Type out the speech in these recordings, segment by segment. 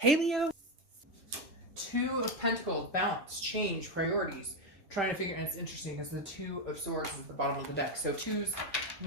Hey Leo! Two of Pentacles, balance, change, priorities. Trying to figure, and it's interesting because the Two of Swords is at the bottom of the deck. So twos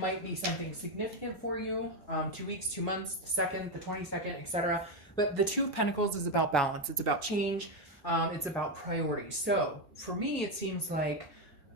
might be something significant for you. 2 weeks, 2 months, the 2nd, the 22nd, etc. But the Two of Pentacles is about balance. It's about change. It's about priorities. So for me, it seems like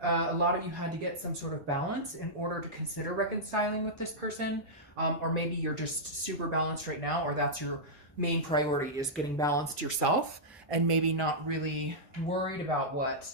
a lot of you had to get some sort of balance in order to consider reconciling with this person. Or maybe you're just super balanced right now, or that's your main priority is getting balanced yourself and maybe not really worried about what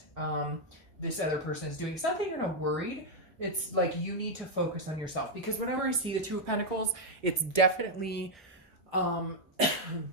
this other person is doing. It's not that you're not worried. It's like you need to focus on yourself, because whenever I see the Two of Pentacles, it's definitely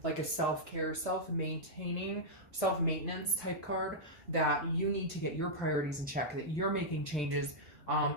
like a self-care, self-maintaining, self-maintenance type card, that you need to get your priorities in check, that you're making changes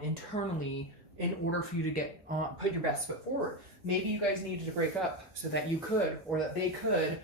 internally in order for you to get put your best foot forward. Maybe you guys needed to break up so that you could, or that they could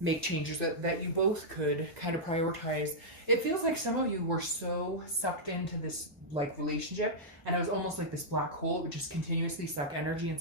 make changes, that you both could kind of prioritize. It feels like some of you were so sucked into this like relationship, and it was almost like this black hole. It would just continuously suck energy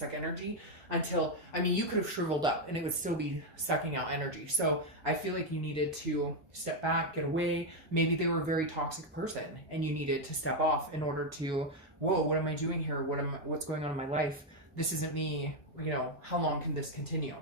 until, I mean, you could have shriveled up and it would still be sucking out energy. So I feel like you needed to step back, get away. Maybe they were a very toxic person and you needed to step off in order to, whoa, what am I doing here? What's going on in my life? This isn't me. You know, how long can this continue?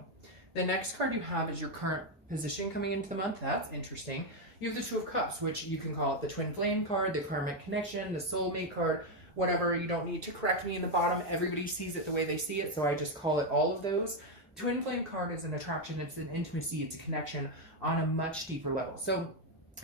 The next card you have is your current position coming into the month. That's interesting. You have the Two of Cups, which you can call it the Twin Flame card, the Karmic Connection, the Soulmate card, whatever. You don't need to correct me in the bottom. Everybody sees it the way they see it, so I just call it all of those. Twin Flame card is an attraction. It's an intimacy. It's a connection on a much deeper level. So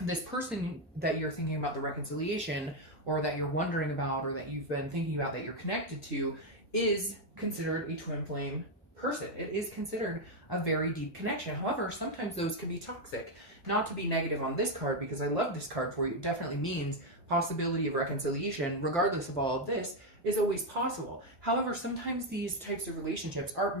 this person that you're thinking about the reconciliation, or that you're wondering about, or that you've been thinking about, that you're connected to, is considered a twin flame person. It is considered a very deep connection. However, sometimes those can be toxic. Not to be negative on this card, because I love this card for you. It definitely means possibility of reconciliation, regardless of all of this, is always possible. However, sometimes these types of relationships aren't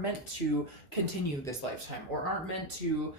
meant to continue this lifetime, or aren't meant to,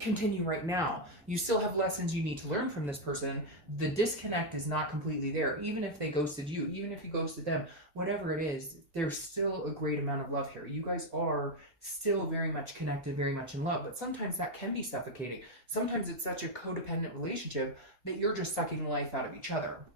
continue right now. You still have lessons you need to learn from this person. The disconnect is not completely there. Even if they ghosted you, even if you ghosted them, whatever it is, there's still a great amount of love here. You guys are still very much connected, very much in love, but sometimes that can be suffocating. Sometimes it's such a codependent relationship that you're just sucking the life out of each other.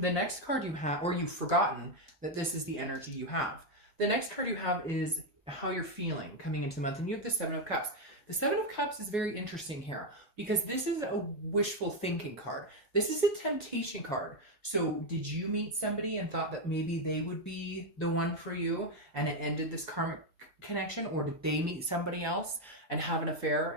The next card you have, or you've forgotten that this is the energy you have. The next card you have is how you're feeling coming into the month, and you have the Seven of Cups. The Seven of Cups is very interesting here, because this is a wishful thinking card. This is a temptation card. So did you meet somebody and thought that maybe they would be the one for you, and it ended this karmic connection? Or did they meet somebody else and have an affair,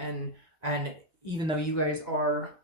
and even though you guys are,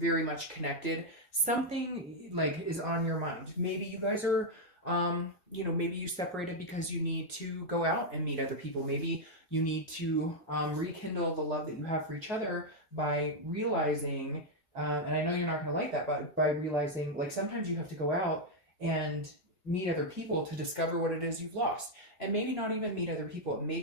very much connected, something like is on your mind? Maybe you guys are maybe you separated because you need to go out and meet other people. Maybe you need to rekindle the love that you have for each other by realizing, and I know you're not going to like that, but by realizing, like, sometimes you have to go out and meet other people to discover what it is you've lost. And maybe not even meet other people. It may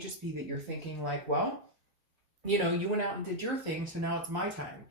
just be that you're thinking like, well, you went out and did your thing, so now it's my time.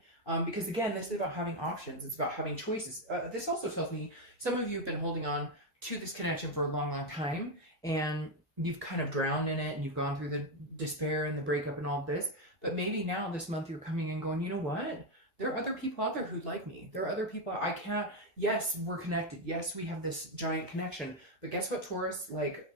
Because again, this is about having options. It's about having choices. This also tells me some of you have been holding on to this connection for a long, long time, and you've kind of drowned in it, and you've gone through the despair and the breakup and all this. But maybe now this month you're coming and going, you know what? There are other people out there who like me. There are other people I can't, yes, we're connected. Yes, we have this giant connection. But guess what, Taurus? Like,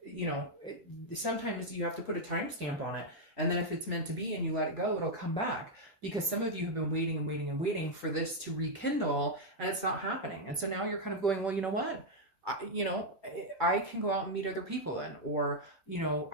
sometimes you have to put a timestamp on it. And then if it's meant to be and you let it go, it'll come back. Because some of you have been waiting and waiting and waiting for this to rekindle, and it's not happening. And so now you're kind of going, well, you know what? I can go out and meet other people, or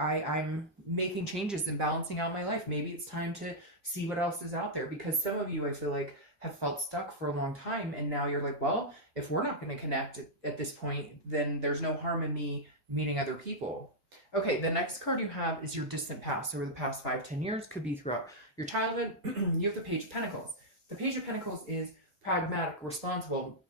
I'm making changes and balancing out my life. Maybe it's time to see what else is out there, because some of you, I feel like, have felt stuck for a long time, and now you're like, well, if we're not going to connect at this point, then there's no harm in me meeting other people. Okay, the next card you have is your distant past, over the past 5-10 years, could be throughout your childhood. You have the Page of Pentacles. The Page of Pentacles is pragmatic, responsible,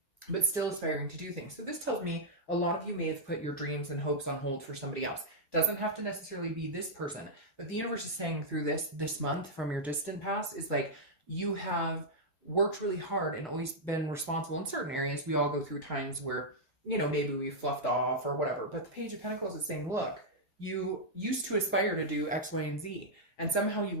but still aspiring to do things. So this tells me a lot of you may have put your dreams and hopes on hold for somebody else. Doesn't have to necessarily be this person, but the universe is saying through this month from your distant past is like, you have worked really hard and always been responsible in certain areas. We all go through times where, maybe we fluffed off or whatever, but the Page of Pentacles is saying, look, you used to aspire to do X, Y, and Z, and somehow you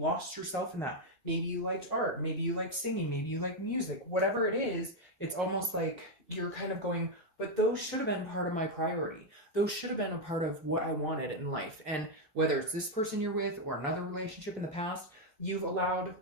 lost yourself in that. Maybe you liked art, maybe you like singing, maybe you like music, whatever it is. It's almost like you're kind of going, but those should have been part of my priority. Those should have been a part of what I wanted in life. And whether it's this person you're with or another relationship in the past, you've allowed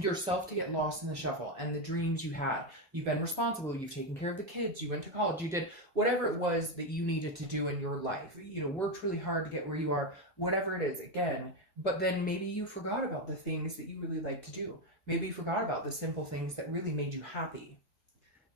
yourself to get lost in the shuffle and the dreams you had. You've been responsible, you've taken care of the kids, you went to college, you did whatever it was that you needed to do in your life. You know, worked really hard to get where you are, whatever it is, again. But then maybe you forgot about the things that you really like to do. Maybe you forgot about the simple things that really made you happy.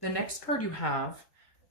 The next card you have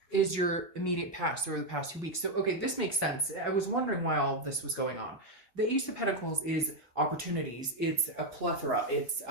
is your immediate past, or the past 2 weeks. So, okay, this makes sense. I was wondering why all of this was going on. The Ace of Pentacles is opportunities. It's a plethora. It's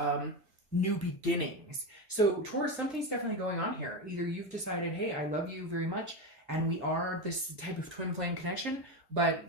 new beginnings. So, Taurus, something's definitely going on here. Either you've decided, hey, I love you very much, and we are this type of twin flame connection, but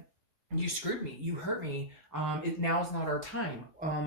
you screwed me. You hurt me. Now's not our time.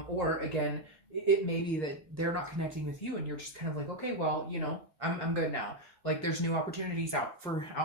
Or, again, it may be that they're not connecting with you, and you're just kind of like, okay, well, you know, I'm good now. Like, there's new opportunities out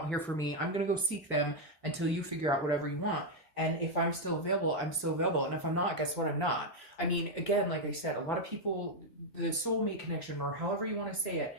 here for me. I'm gonna go seek them until you figure out whatever you want. And if I'm still available, I'm still available. And if I'm not, guess what? I'm not. I mean, again, like I said, a lot of people, the soulmate connection, or however you want to say it,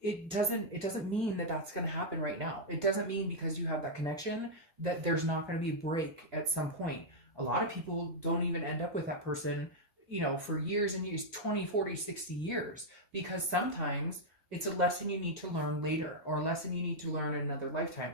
it doesn't mean that that's going to happen right now. It doesn't mean because you have that connection that there's not going to be a break at some point. A lot of people don't even end up with that person, you know, for years and years, 20, 40, 60 years, because sometimes it's a lesson you need to learn later, or a lesson you need to learn in another lifetime.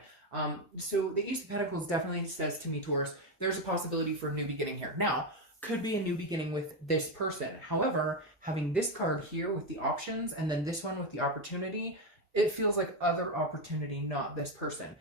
So the Ace of Pentacles definitely says to me, Taurus, there's a possibility for a new beginning here. Now, could be a new beginning with this person. However, having this card here with the options and then this one with the opportunity, it feels like other opportunity, not this person.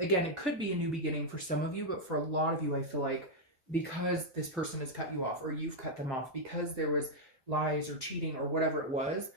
Again, it could be a new beginning for some of you, but for a lot of you, I feel like because this person has cut you off, or you've cut them off, because there was lies or cheating or whatever it was,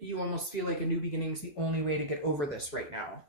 you almost feel like a new beginning is the only way to get over this right now.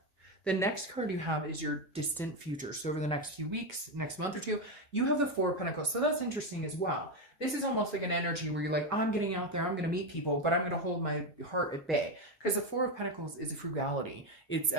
The next card you have is your distant future. So over the next few weeks, next month or two, you have the Four of Pentacles. So that's interesting as well. This is almost like an energy where you're like, I'm getting out there, I'm going to meet people, but I'm going to hold my heart at bay. Because the Four of Pentacles is frugality. It's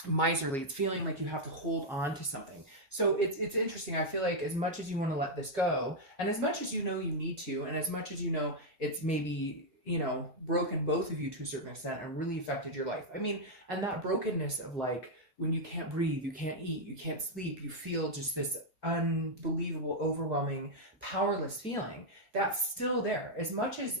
miserly. It's feeling like you have to hold on to something. So it's interesting. I feel like as much as you want to let this go, and as much as you know you need to, and as much as you know it's maybe, you know, broken both of you to a certain extent and really affected your life. I mean, and that brokenness of like, when you can't breathe, you can't eat, you can't sleep, you feel just this unbelievable, overwhelming, powerless feeling, that's still there. As much as,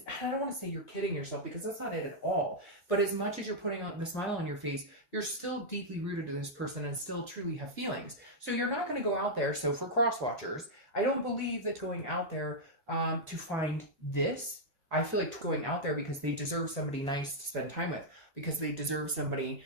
I don't want to say you're kidding yourself, because that's not it at all, but as much as you're putting on the smile on your face, you're still deeply rooted to this person and still truly have feelings. So you're not going to go out there. So for cross watchers, I don't believe that going out there to find this, I feel like going out there because they deserve somebody nice to spend time with, because they deserve somebody,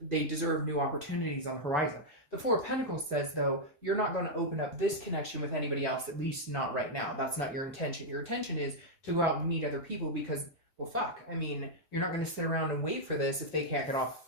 they deserve new opportunities on the horizon. The Four of Pentacles says, though, you're not going to open up this connection with anybody else, at least not right now. That's not your intention. Your intention is to go out and meet other people because, well, fuck. I mean, you're not going to sit around and wait for this if they can't get off,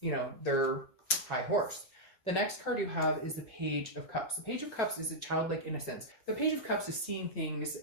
you know, their high horse. The next card you have is the Page of Cups. The Page of Cups is a childlike innocence. The Page of Cups is seeing things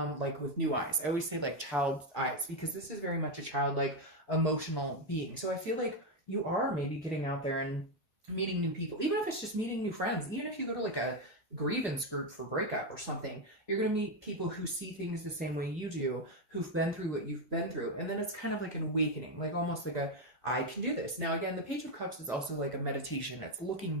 like with new eyes. I always say like child's eyes, because this is very much a childlike emotional being. So I feel like you are maybe getting out there and meeting new people, even if it's just meeting new friends, even if you go to like a grievance group for breakup or something, you're going to meet people who see things the same way you do, who've been through what you've been through. And then it's kind of like an awakening, like almost like a, I can do this. Now, again, the Page of Cups is also like a meditation. It's looking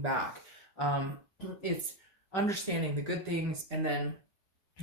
back. It's understanding the good things and then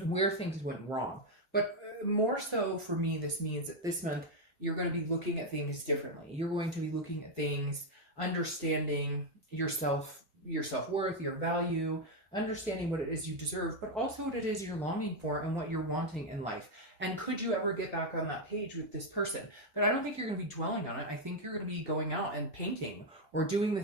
where things went wrong. But more so for me, this means that this month, you're going to be looking at things differently. You're going to be looking at things, understanding yourself, your self-worth, your value, understanding what it is you deserve, but also what it is you're longing for and what you're wanting in life. And could you ever get back on that page with this person? But I don't think you're going to be dwelling on it. I think you're going to be going out and painting or doing the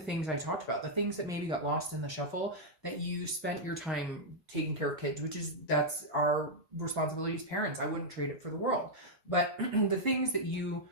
things I talked about, the things that maybe got lost in the shuffle, that you spent your time taking care of kids, which is, that's our responsibility as parents. I wouldn't trade it for the world. But the things that you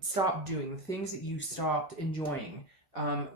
stopped doing, the things that you stopped enjoying,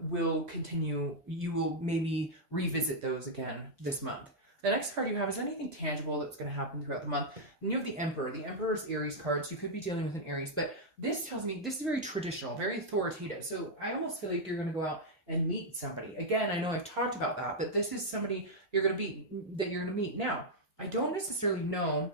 will continue. You will maybe revisit those again this month. The next card you have is anything tangible that's going to happen throughout the month. And you have the Emperor. The Emperor is Aries card, so you could be dealing with an Aries. But this tells me this is very traditional, very authoritative. So I almost feel like you're going to go out and meet somebody. Again, I know I've talked about that, but this is somebody you're going to meet. Now, I don't necessarily know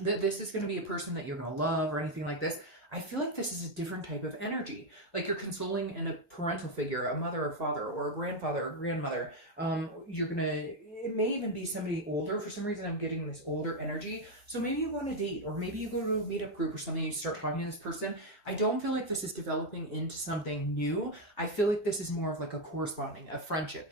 that this is going to be a person that you're going to love or anything like this. I feel like this is a different type of energy. Like you're consoling in a parental figure, a mother or father, or a grandfather or grandmother. It may even be somebody older. For some reason, I'm getting this older energy. So maybe you go on a date, or maybe you go to a meetup group or something, and you start talking to this person. I don't feel like this is developing into something new. I feel like this is more of like a corresponding, a friendship.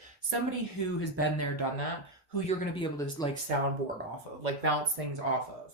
Somebody who has been there, done that, who you're going to be able to like soundboard off of, like bounce things off of.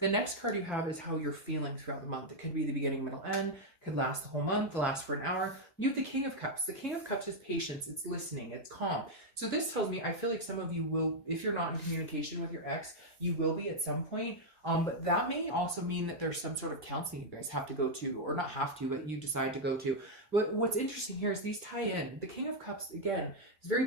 The next card you have is how you're feeling throughout the month. It could be the beginning, middle, end. Could last the whole month, last for an hour. You have the King of Cups. The King of Cups is patience. It's listening. It's calm. So this tells me, I feel like some of you will, if you're not in communication with your ex, you will be at some point. But that may also mean that there's some sort of counseling you guys have to go to, or not have to, but you decide to go to. But what's interesting here is these tie in. The King of Cups, again, is very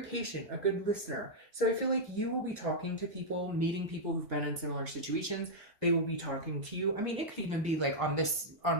patient, a good listener. So I feel like you will be talking to people, meeting people who've been in similar situations. They will be talking to you. I mean, it could even be like on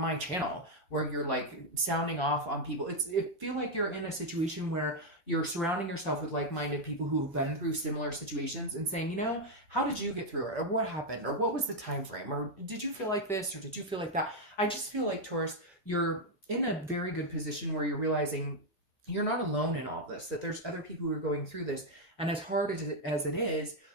my channel, where you're like sounding off on people. It feel like you're in a situation where you're surrounding yourself with like-minded people who've been through similar situations and saying, you know, how did you get through it? Or what happened? Or what was the time frame? Or did you feel like this? Or did you feel like that? I just feel like, Taurus, you're in a very good position where you're realizing you're not alone in all this, that there's other people who are going through this. And as hard as it is,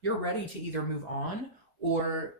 you're ready to either move on or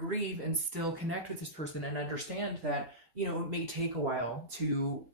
grieve and still connect with this person and understand that, you know, it may take a while to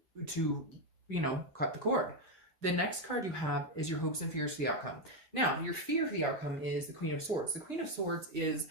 you know, cut the cord. The next card you have is your hopes and fears for the outcome. Now, your fear for the outcome is the Queen of Swords. The Queen of Swords is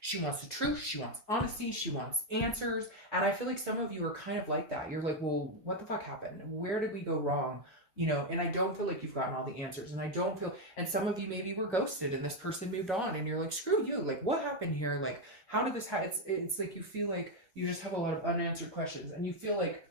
she wants the truth, she wants honesty, she wants answers. And I feel like some of you are kind of like that. You're like, well, what the fuck happened? Where did we go wrong? You know, and I don't feel like you've gotten all the answers. And I don't feel, and some of you maybe were ghosted and this person moved on and you're like, screw you. Like, what happened here? Like, how did this happen? It's like you feel like you just have a lot of unanswered questions and you feel like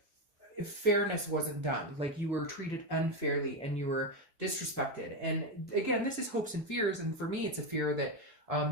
if fairness wasn't done, like you were treated unfairly and you were disrespected. And again, this is hopes and fears. And for me, it's a fear that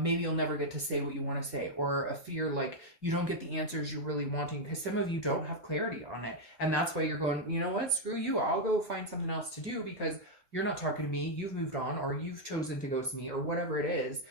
maybe you'll never get to say what you want to say, or a fear like you don't get the answers you're really wanting because some of you don't have clarity on it. And that's why you're going, you know what, screw you. I'll go find something else to do because you're not talking to me. You've moved on, or you've chosen to ghost me, or whatever it is,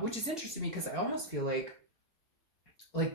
which is interesting because I almost feel like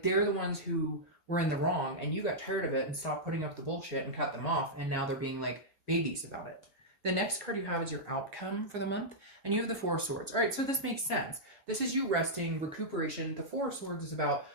they're the ones who were in the wrong and you got tired of it and stopped putting up the bullshit and cut them off. And now they're being like babies about it. The next card you have is your outcome for the month, and you have the Four of Swords. All right, so this makes sense. This is you resting, recuperation. The Four of Swords is about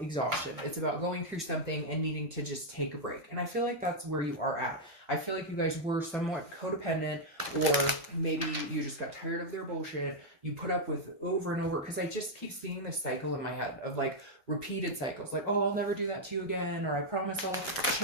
exhaustion. It's about going through something and needing to just take a break. And I feel like that's where you are at. I feel like you guys were somewhat codependent, or maybe you just got tired of their bullshit. You put up with over and over, because I just keep seeing this cycle in my head of like repeated cycles. Like, oh, I'll never do that to you again, or I promise I'll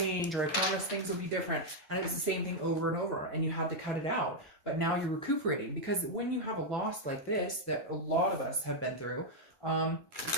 change, or I promise things will be different. And it's the same thing over and over, and you had to cut it out. But now you're recuperating, because when you have a loss like this, that a lot of us have been through,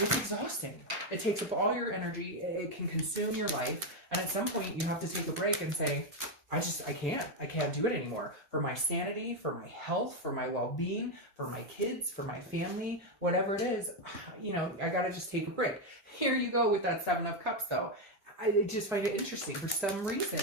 it's exhausting. It takes up all your energy. It can consume your life. And at some point you have to take a break and say, I can't do it anymore. For my sanity, for my health, for my well-being, for my kids, for my family, whatever it is, you know, I gotta just take a break. Here you go with that Seven of Cups though. I just find it interesting. For some reason,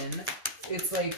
it's like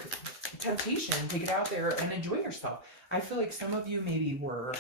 temptation to get out there and enjoy yourself. I feel like some of you maybe were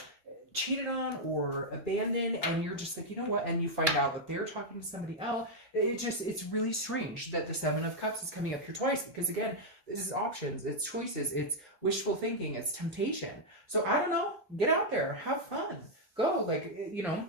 cheated on or abandoned, and you're just like, you know what, and you find out that they're talking to somebody else. It's really strange that the Seven of Cups is coming up here twice, because again, this is options, it's choices, it's wishful thinking, it's temptation. So I don't know, get out there, have fun, go, like, you know,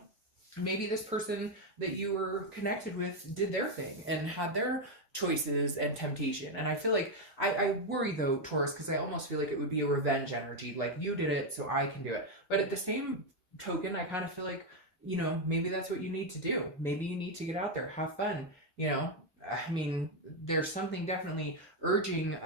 maybe this person that you were connected with did their thing and had their choices and temptation. And I feel like, I worry though, Taurus, because I almost feel like it would be a revenge energy, like you did it so I can do it. But at the same token, I kind of feel like, you know, maybe that's what you need to do. Maybe you need to get out there, have fun, you know. I mean, there's something definitely urging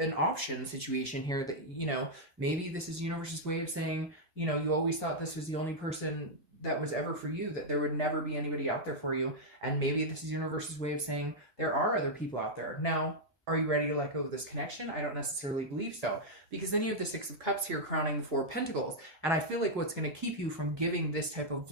an option situation here that, you know, maybe this is universe's way of saying, you know, you always thought this was the only person that was ever for you, that there would never be anybody out there for you. And maybe this is universe's way of saying there are other people out there. Now, are you ready to let go of this connection? I don't necessarily believe so, because then you have the Six of Cups here crowning the Four of Pentacles. And I feel like what's going to keep you from giving this type of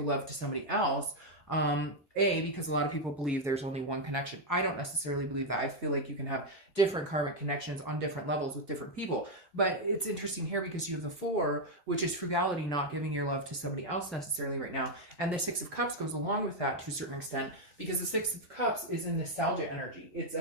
love to somebody else Because a lot of people believe there's only one connection. I don't necessarily believe that. I feel like you can have different karmic connections on different levels with different people. But it's interesting here because you have the 4, which is frugality, not giving your love to somebody else necessarily right now. And the 6 of Cups goes along with that to a certain extent, because the 6 of Cups is a nostalgia energy. It's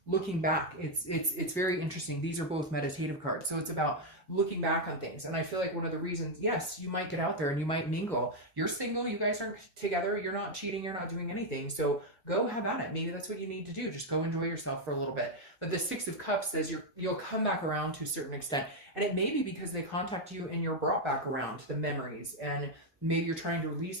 looking back. It's very interesting. These are both meditative cards. So it's about looking back on things. And I feel like one of the reasons, yes, you might get out there and you might mingle. You're single, you guys aren't together, you're not cheating, you're not doing anything. So go have at it. Maybe that's what you need to do. Just go enjoy yourself for a little bit. But the 6 of Cups says you'll come back around to a certain extent. And it may be because they contact you and you're brought back around to the memories. And maybe you're trying to release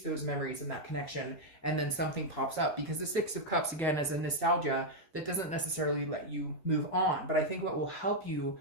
those memories and that connection, and then something pops up. Because the 6 of Cups, again, is a nostalgia that doesn't necessarily let you move on. But I think what will help you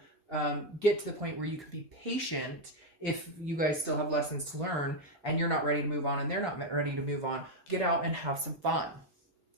get to the point where you can be patient if you guys still have lessons to learn and you're not ready to move on and they're not ready to move on. Get out and have some fun.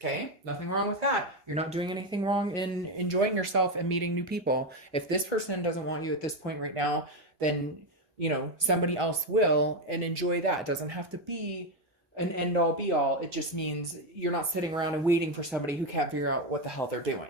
Okay? Nothing wrong with that. You're not doing anything wrong in enjoying yourself and meeting new people. If this person doesn't want you at this point right now, then, you know, somebody else will, and enjoy that. It doesn't have to be an end all be all. It just means you're not sitting around and waiting for somebody who can't figure out what the hell they're doing.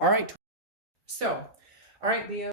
All right. So, all right, Leo.